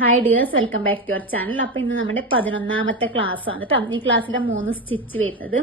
Hi dears, welcome back to our channel. അപ്പൊ ഇന്ന് നമ്മുടെ 11ാമത്തെ ക്ലാസ് ആണ് കേട്ടോ. ഈ ക്ലാസ്സിലെ 3 സ്റ്റിച്ച് വരുന്നത്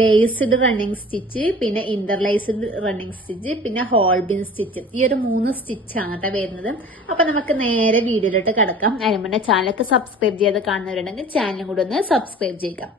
ലേസ്ഡ് റണ്ണിങ് സ്റ്റിച്ച്, പിന്നെ ഇന്റർലേസ്ഡ് റണ്ണിങ് സ്റ്റിച്ച്, പിന്നെ ഹോൾബിൻ സ്റ്റിച്ച്. ഈ ഒരു 3 സ്റ്റിച്ചാണ് കേട്ടോ വരുന്നത്. അപ്പൊ നമുക്ക് നേരെ വീഡിയോയിലോട്ട് കിടക്കാം. അതിന് മുന്നേ ചാനലൊക്കെ സബ്സ്ക്രൈബ് ചെയ്ത് കാണുന്നവരുണ്ടെങ്കിൽ ചാനലും കൂടെ ഒന്ന് സബ്സ്ക്രൈബ് ചെയ്യുക.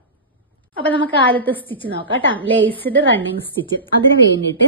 അപ്പൊ നമുക്ക് ആദ്യത്തെ സ്റ്റിച്ച് നോക്കാം കേട്ടോ. Laced running stitch. അതിന് വേണ്ടിയിട്ട്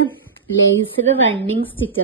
ലേസ്ഡ് റണ്ണിങ് സ്റ്റിച്ച്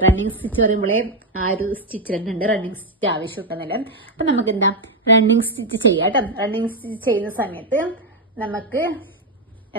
പറയുമ്പോഴേ ആ ഒരു സ്റ്റിച്ച് ഉണ്ട്, റണ്ണിങ് സ്റ്റിച്ച് ആവശ്യമുണ്ടെന്നല്ല. അപ്പൊ നമുക്ക് എന്താ റണ്ണിങ് സ്റ്റിച്ച് ചെയ്യാം കേട്ടോ. റണ്ണിങ് സ്റ്റിച്ച് ചെയ്യുന്ന സമയത്ത് നമുക്ക്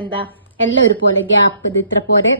എന്താ എല്ലാം ഒരുപോലെ ഗ്യാപ്പ് ഇത് ഇത്ര പോലെ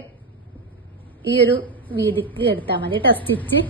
ഈ ഒരു വീതിക്ക് എടുത്താൽ മതി കേട്ടോ സ്റ്റിച്ച്.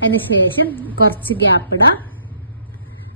അതിനുശേഷം കുറച്ച് ഗ്യാപ്പ് ഇടാം.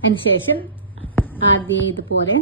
അതിനുശേഷം ആദ്യം ഇതുപോലെ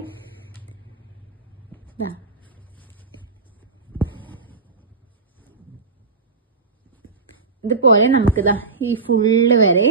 ഇതുപോലെ നമുക്കിതാ ഈ ഫുള്ള് വരെ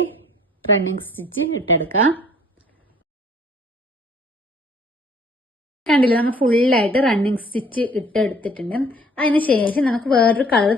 റണ്ണിങ് സ്റ്റിച്ച് ഇട്ടെടുക്കാം. കണ്ടില്ല, നമ്മൾ ഫുള്ളായിട്ട് റണ്ണിങ് സ്റ്റിച്ച് ഇട്ടെടുത്തിട്ടുണ്ട്. അതിനുശേഷം നമുക്ക് വേറൊരു കളർ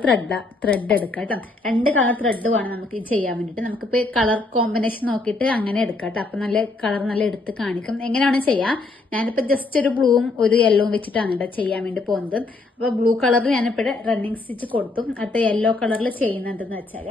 ത്രെഡ് എടുക്കാം കേട്ടോ. 2 കളർ ത്രെഡ് വേണം നമുക്ക് ഇത് ചെയ്യാൻ വേണ്ടിയിട്ട്. നമുക്കിപ്പോൾ കളർ കോമ്പിനേഷൻ നോക്കിയിട്ട് അങ്ങനെ എടുക്കാം കേട്ടോ. അപ്പം നല്ല കളർ നല്ല എടുത്ത് കാണിക്കും. എങ്ങനെയാണ് ചെയ്യാം? ഞാനിപ്പോൾ ജസ്റ്റ് ഒരു ബ്ലൂവും ഒരു യെല്ലോവും വെച്ചിട്ടാണ് കേട്ടോ ചെയ്യാൻ വേണ്ടി പോകുന്നത്. അപ്പോൾ ബ്ലൂ കളറിൽ ഞാനിപ്പോൾ റണ്ണിങ് സ്റ്റിച്ച് കൊടുത്തു. അടുത്ത യെല്ലോ കളറിൽ ചെയ്യുന്നുണ്ടെന്ന് വെച്ചാൽ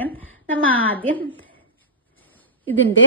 നമ്മൾ ആദ്യം ഇതിൻ്റെ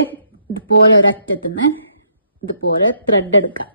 ഇതുപോലെ ഒരറ്റത്തുനിന്ന് ഇതുപോലെ ത്രെഡ് എടുക്കാം.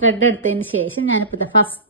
ത്രെഡ് എടുത്തതിന് ശേഷം ഞാനിപ്പോൾ ഫസ്റ്റ്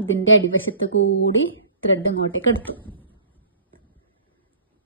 ഇതിന്റെ അടിവശത്ത് കൂടി ത്രെഡ് ഇങ്ങോട്ടേക്ക് എടുത്തു.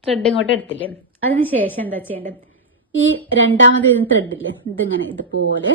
ത്രെഡ് ഇങ്ങോട്ട് എടുത്തില്ലേ? അതിനുശേഷം എന്താ ചെയ്യേണ്ടത്? ഈ രണ്ടാമത് ത്രെഡില്ലേ, ഇതിങ്ങനെ ഇതുപോലെ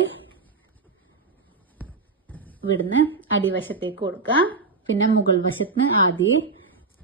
ഇവിടുന്ന് അടിവശത്തേക്ക് കൊടുക്കാം. പിന്നെ മുകൾ വശത്ത് ആദ്യം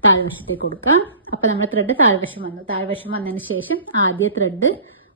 താഴ്വശത്തേക്ക് കൊടുക്കാം. അപ്പൊ നമ്മുടെ ത്രെഡ് താഴ്വശം വന്നു. താഴ്വശം വന്നതിന് ശേഷം ആദ്യ ത്രെഡ്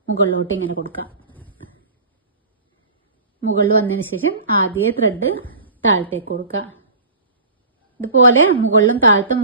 മുകളിലോട്ട് ഇങ്ങനെ കൊടുക്കാം. മുകളിൽ വന്നതിന് ശേഷം ആദ്യ ത്രെഡ് താഴത്തേക്ക് കൊടുക്കുക. ഇതുപോലെ മുകളിലും താഴത്തും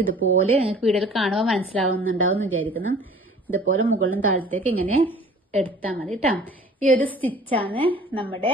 ഇതുപോലെ നിങ്ങൾക്ക് വീഡിയോയിൽ കാണുമ്പോൾ മനസ്സിലാവുന്നുണ്ടാവും എന്ന് വിചാരിക്കുന്നു. ഇതുപോലെ മുകളിലും താഴത്തേക്ക് ഇങ്ങനെ എടുത്താൽ മതി കേട്ടോ. ഈ ഒരു സ്റ്റിച്ചാണ് നമ്മുടെ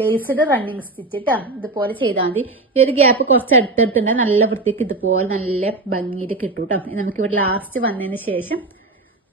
ലേസ്ഡ് റണ്ണിങ് സ്റ്റിച്ച് കേട്ടോ. ഇതുപോലെ ചെയ്താൽ മതി. ഈ ഒരു ഗ്യാപ്പ് കുറച്ച് അടുത്തെടുത്തിട്ടുണ്ടെങ്കിൽ നല്ല വൃത്തിക്ക് ഇതുപോലെ നല്ല ഭംഗിയിൽ കിട്ടും കേട്ടോ. നമുക്ക് ഇവിടെ ലാസ്റ്റ് വന്നതിന് ശേഷം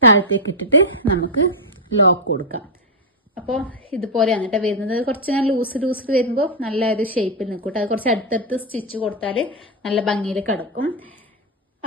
താഴത്തേക്ക് ഇട്ടിട്ട് നമുക്ക് ലോക്ക് കൊടുക്കാം. അപ്പോൾ ഇതുപോലെയാണ് കേട്ടോ വരുന്നത്. കുറച്ച് ഞാൻ ലൂസിൽ വരുമ്പോൾ നല്ല ഒരു ഷേപ്പിൽ നിൽക്കും കേട്ടോ. അത് കുറച്ച് അടുത്തടുത്ത് സ്റ്റിച്ച് കൊടുത്താൽ നല്ല ഭംഗിയിൽ കിടക്കും.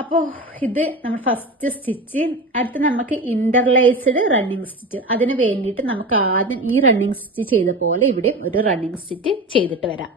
അപ്പോൾ ഇത് നമ്മൾ ഫസ്റ്റ് സ്റ്റിച്ച്. അടുത്ത് നമുക്ക് ഇന്റർലേസ്ഡ് റണ്ണിങ് സ്റ്റിച്ച്. അതിന് വേണ്ടിയിട്ട് നമുക്ക് ആദ്യം ഈ റണ്ണിങ് സ്റ്റിച്ച് ചെയ്ത പോലെ ഇവിടെ ഒരു റണ്ണിങ് സ്റ്റിച്ച് ചെയ്തിട്ട് വരാം.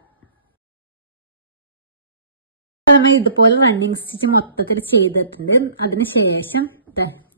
നമ്മൾ ഇതുപോലെ റണ്ണിങ് സ്റ്റിച്ച് മൊത്തത്തിൽ ചെയ്തിട്ടുണ്ട്. അതിനുശേഷം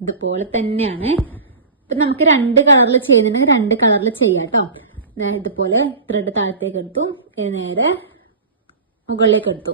ഇതുപോലെ തന്നെയാണ്. ഇപ്പൊ നമുക്ക് 2 കളറിൽ ചെയ്യുന്നുണ്ടെങ്കിൽ 2 കളറിൽ ചെയ്യാം കേട്ടോ. ഇതുപോലെ ത്രെഡ് താഴത്തേക്ക് എടുത്തു, നേരെ മുകളിലേക്ക് എടുത്തു,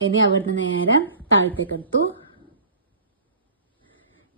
ഇനി അവിടുന്ന് നേരെ താഴത്തേക്ക് എടുത്തു,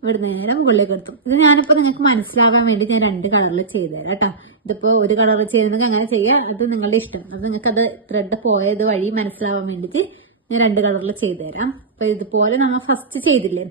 ഇവിടെ നേരെ മുകളിലേക്ക് എടുത്തു. ഇത് ഞാനിപ്പോ നിങ്ങൾക്ക് മനസ്സിലാവാൻ വേണ്ടി ഞാൻ 2 കളറിൽ ചെയ്തുതരാം കേട്ടോ. ഇതിപ്പോ ഒരു കളറിൽ ചെയ്യുന്നെങ്കിൽ അങ്ങനെ ചെയ്യാം, അത് നിങ്ങളുടെ ഇഷ്ടം. അത് നിങ്ങൾക്ക് അത് ത്രെഡ് പോയത് വഴി മനസ്സിലാവാൻ വേണ്ടിയിട്ട് ഞാൻ 2 കളറിൽ ചെയ്തുതരാം. അപ്പൊ ഇതുപോലെ നമ്മൾ ഫസ്റ്റ് ചെയ്തില്ലേ,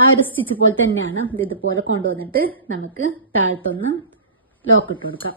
ആ ഒരു സ്റ്റിച്ച് പോലെ തന്നെയാണ്. ഇതുപോലെ കൊണ്ടുവന്നിട്ട് നമുക്ക് താഴത്തൊന്ന് ലോക്ക് ഇട്ട് കൊടുക്കാം.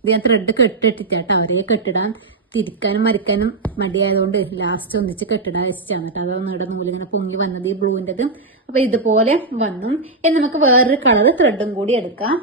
ഇത് ഞാൻ ത്രെഡ് കെട്ടിട്ടാട്ടോ, ഒരേ കെട്ടിടാൻ തിരിക്കാനും മരിക്കാനും മടിയായതുകൊണ്ട് ലാസ്റ്റ് ഒന്നിച്ച് കെട്ടിടാൻ വെച്ചാണ് കേട്ടോ. അതൊന്നും ഇവിടെ നൂലിങ്ങനെ പൊങ്ങി വന്നത് ഈ ബ്ലൂവിൻ്റെത്. അപ്പൊ ഇതുപോലെ വന്നു. ഇനി നമുക്ക് വേറൊരു കളർ ത്രെഡും കൂടി എടുക്കാം.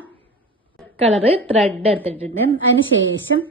കളറ് ത്രെഡ് എടുത്തിട്ടുണ്ട്. അതിന് ശേഷം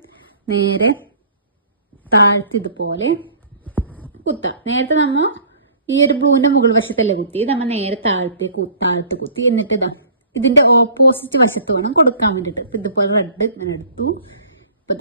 നേരെ താഴ്ത്തി ഇതുപോലെ കുത്താം. നേരത്തെ നമ്മ ഈ ഒരു ബ്ലൂവിന്റെ മുകൾ വശത്തല്ലേ കുത്തി, നമ്മൾ നേരെ താഴത്തി കുത്തി. എന്നിട്ട് ഇതിന്റെ ഓപ്പോസിറ്റ് വശത്ത് വേണം കൊടുക്കാൻ വേണ്ടിട്ട്. ഇതുപോലെ റെഡ് ഇങ്ങനെ എടുത്തു. ഇപ്പൊ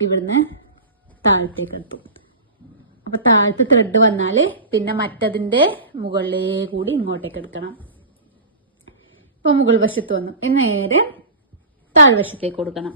ഇവിടുന്ന് താഴത്തേക്ക് എടുത്തു. അപ്പൊ താഴത്ത് ത്രെഡ് വന്നാല് പിന്നെ മറ്റതിന്റെ മുകളിലേ കൂടി ഇങ്ങോട്ടേക്ക് എടുക്കണം. ഇപ്പൊ മുകൾ വശത്ത് വന്നു, നേരെ താഴ്വശത്തേക്ക് കൊടുക്കണം.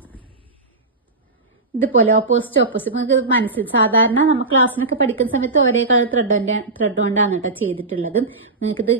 ഇതുപോലെ ഓപ്പോസിറ്റ് നമുക്ക് മനസ്സിൽ സാധാരണ നമ്മൾ ക്ലാസ്സിനൊക്കെ പഠിക്കുന്ന സമയത്ത് ഒരേ കളർ ത്രെഡ് കൊണ്ടാണ് കേട്ടോ ചെയ്തിട്ടുള്ളത്. നിങ്ങൾക്കിത്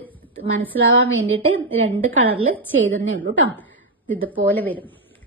മനസ്സിലാവാൻ വേണ്ടിയിട്ട് 2 കളറിൽ ചെയ്തതന്നേ ഉള്ളൂ കേട്ടോ. ഇതുപോലെ വരും.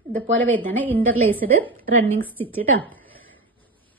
ഇതുപോലെ വരുന്നതാണ് ഇന്റർലേസ്ഡ് റണ്ണിങ് സ്റ്റിച്ച് കേട്ടോ.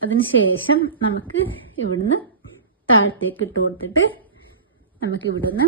അതിനുശേഷം നമുക്ക് ഇവിടുന്ന് താഴത്തേക്ക് ഇട്ട് കൊടുത്തിട്ട് നമുക്ക് ഇവിടുന്ന്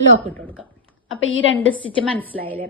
ലോക്ക് ഇട്ട് കൊടുക്കാം. അപ്പൊ ഈ 2 സ്റ്റിച്ച് മനസ്സിലായില്ലേ?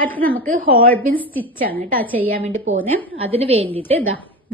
അടുത്ത് നമുക്ക് ഹോൾബിൻ സ്റ്റിച്ചാണ് കേട്ടോ ചെയ്യാൻ വേണ്ടി പോകുന്നത്. അതിന് വേണ്ടിയിട്ട്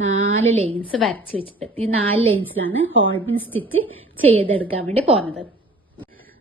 4 ലൈൻസ് വരച്ച് വെച്ചിട്ട് ഈ 4 ലൈൻസിലാണ് ഹോൾബിൻ സ്റ്റിച്ച് ചെയ്തെടുക്കാൻ വേണ്ടി പോകുന്നത്.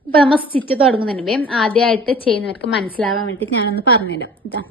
ഇപ്പൊ നമ്മൾ സ്റ്റിച്ച് തുടങ്ങുന്നതിന് ആദ്യമായിട്ട് ചെയ്യുന്നവർക്ക് മനസ്സിലാവാൻ വേണ്ടി ഞാനൊന്ന് പറഞ്ഞുതരാം.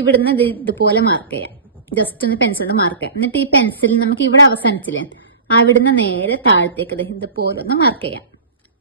ഇവിടുന്ന് ഇതുപോലെ മാർക്ക് ചെയ്യാം, ജസ്റ്റ് ഒന്ന് പെൻസിൽ കൊണ്ട് മാർക്ക് ചെയ്യാം. എന്നിട്ട് ഈ പെൻസിൽ നമുക്ക് ഇവിടെ അവസാനിച്ചില്ലേ, അവിടുന്ന് നേരെ താഴത്തേക്ക് ഇതുപോലെ ഒന്ന് മാർക്ക് ചെയ്യാം.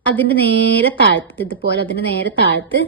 അതിന്റെ നേരെ താഴത്ത് ഇതുപോലെ അതിന്റെ നേരെ താഴത്ത്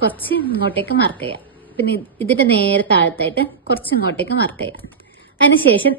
കുറച്ച് ഇങ്ങോട്ടേക്ക് മാർക്ക് ചെയ്യാം. പിന്നെ ഇതിന്റെ നേരെ താഴത്തായിട്ട് കുറച്ച് ഇങ്ങോട്ടേക്ക് മാർക്ക് ചെയ്യാം. അതിനുശേഷം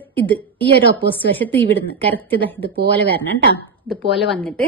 ഈ ഒരു ഓപ്പോസിറ്റ് വശത്ത് ഇവിടുന്ന് കറക്റ്റ് ഇതുപോലെ വരണം കേട്ടോ. ഇതുപോലെ വന്നിട്ട്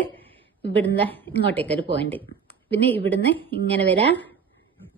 ഇവിടുന്ന് ഇങ്ങോട്ടേക്ക് ഒരു പോയിന്റ്, പിന്നെ ഇവിടുന്ന് ഇങ്ങനെ വരാ,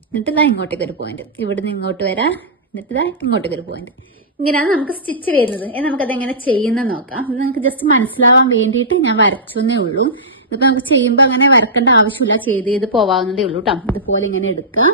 എന്നിട്ട് ഇങ്ങോട്ടേക്ക് ഒരു പോയിന്റ്, ഇവിടുന്ന് ഇങ്ങോട്ട് വരാ, എന്നിട്ട് ഇങ്ങോട്ടേക്ക് ഒരു പോയിന്റ്. ഇങ്ങനെയാണ് നമുക്ക് സ്റ്റിച്ച് വരുന്നത്. നമുക്കത് എങ്ങനെ ചെയ്യുന്നത് നോക്കാം. നമുക്ക് ജസ്റ്റ് മനസ്സിലാവാൻ വേണ്ടിയിട്ട് ഞാൻ വരച്ചെന്നേ ഉള്ളൂ. ഇപ്പൊ നമുക്ക് ചെയ്യുമ്പോൾ അങ്ങനെ വരക്കേണ്ട ആവശ്യമില്ല, ചെയ്ത് പോവാവുന്നതേ ഉള്ളൂ കേട്ടോ. ഇതുപോലെ ഇങ്ങനെ എടുക്കുക,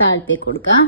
താഴത്തേക്ക് കൊടുക്കുക.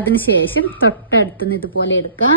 അതിനുശേഷം തൊട്ടടുത്തുനിന്ന് ഇതുപോലെ എടുക്കുക,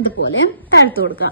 ഇതുപോലെ താഴ്ത്തു കൊടുക്കുക.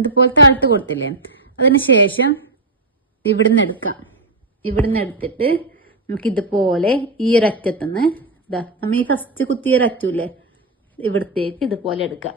ഇതുപോലെ താഴ്ത്ത് കൊടുത്തില്ലേ, അതിനുശേഷം ഇവിടുന്ന് എടുക്കാം. ഇവിടുന്ന് എടുത്തിട്ട് നമുക്ക് ഇതുപോലെ ഈ ഒരു അറ്റത്തുനിന്ന് നമ്മൾ ഈ ഫസ്റ്റ് കുത്തിയ ഒരു അറ്റൂല്ലേ, ഇവിടത്തേക്ക് ഇതുപോലെ എടുക്കാം.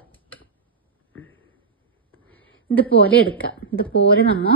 ഇതുപോലെ എടുക്കാം. ഇതുപോലെ നമ്മ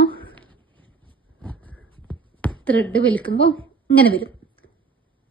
ത്രെഡ് വലിക്കുമ്പോൾ ഇങ്ങനെ വരും.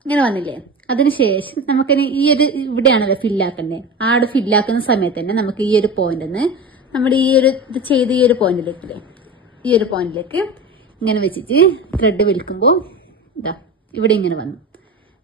ഇങ്ങനെ വന്നില്ലേ, അതിനുശേഷം നമുക്കിനി ഈ ഒരു ഇവിടെയാണല്ലോ ഫില്ലാക്കണ്ടേ, ആടെ ഫില്ലാക്കുന്ന സമയത്ത് തന്നെ നമുക്ക് ഈ ഒരു പോയിന്റിന്ന് നമ്മുടെ ഈ ഒരു ഇത് ചെയ്ത് ഈ ഒരു പോയിന്റിലേക്കില്ലേ, ഈ ഒരു പോയിന്റിലേക്ക് ഇങ്ങനെ വെച്ചിട്ട് ത്രെഡ് വലിക്കുമ്പോൾ ഇവിടെ ഇങ്ങനെ വന്നു.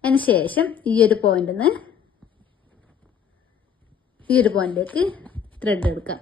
അതിനുശേഷം ഈ ഒരു പോയിന്റിന്ന് ഈ ഒരു പോയിന്റിലേക്ക് ത്രെഡ് എടുക്കാം.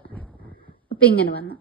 അപ്പൊ ഇങ്ങനെ വന്നു.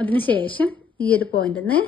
അതിനുശേഷം ഈ ഒരു പോയിന്റിന്ന്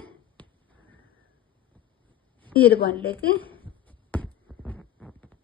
ഈ ഒരു പോയിന്റിലേക്ക്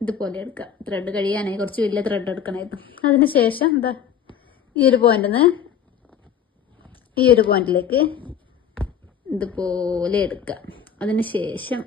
ഇതുപോലെ എടുക്കാം. ത്രെഡ് കഴിയാനായി കുറച്ച് വലിയ ത്രെഡ് എടുക്കണമായിരുന്നു. അതിനുശേഷം ഈ ഒരു പോയിന്റിന്ന് ഈ ഒരു പോയിന്റിലേക്ക് ഇതുപോലെ എടുക്കാം. അതിനുശേഷം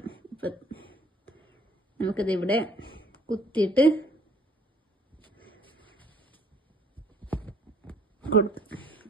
നമുക്കിത് ഇവിടെ കുത്തിയിട്ട്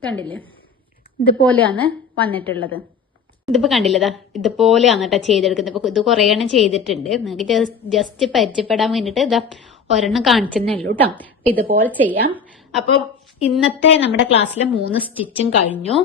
കണ്ടില്ലേ, ഇതുപോലെയാണ് വന്നിട്ടുള്ളത്. ഇതിപ്പോ കണ്ടില്ലതാ, ഇതുപോലെയാണ് കേട്ടോ ചെയ്തെടുക്കുന്നത്. ഇപ്പൊ ഇത് കുറേ എണ്ണം ചെയ്തിട്ടുണ്ട്. നിങ്ങൾക്ക് ജസ്റ്റ് പരിചയപ്പെടാൻ വേണ്ടിട്ട് ഒരെണ്ണം കാണിച്ചെന്നേ ഉള്ളൂ കേട്ടോ. ഇതുപോലെ ചെയ്യാം. അപ്പൊ ഇന്നത്തെ നമ്മുടെ ക്ലാസ്സിലെ 3 സ്റ്റിച്ചും കഴിഞ്ഞു.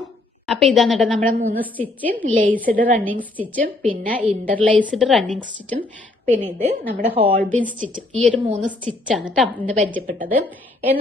അപ്പൊ ഇതാണ് കേട്ടോ നമ്മുടെ 3 സ്റ്റിച്ച്, ലേസ്ഡ് റണ്ണിങ് സ്റ്റിച്ചും പിന്നെ ഇന്റർലേസ്ഡ് റണ്ണിങ് സ്റ്റിച്ചും പിന്നെ ഇത് നമ്മുടെ ഹോൾബിൻ സ്റ്റിച്ചും. ഈ ഒരു 3 സ്റ്റിച്ചാണ് കേട്ടോ ഇന്ന് പരിചയപ്പെട്ടത്.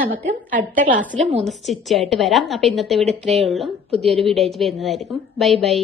നമുക്ക് അടുത്ത ക്ലാസ്സിൽ 3 സ്റ്റിച്ചായിട്ട് വരാം. അപ്പൊ ഇന്നത്തെ വീഡിയോ ഇത്രയേ ഉള്ളൂ. പുതിയൊരു വീഡിയോ ആയിട്ട് വരുന്നതായിരിക്കും. Bye bye.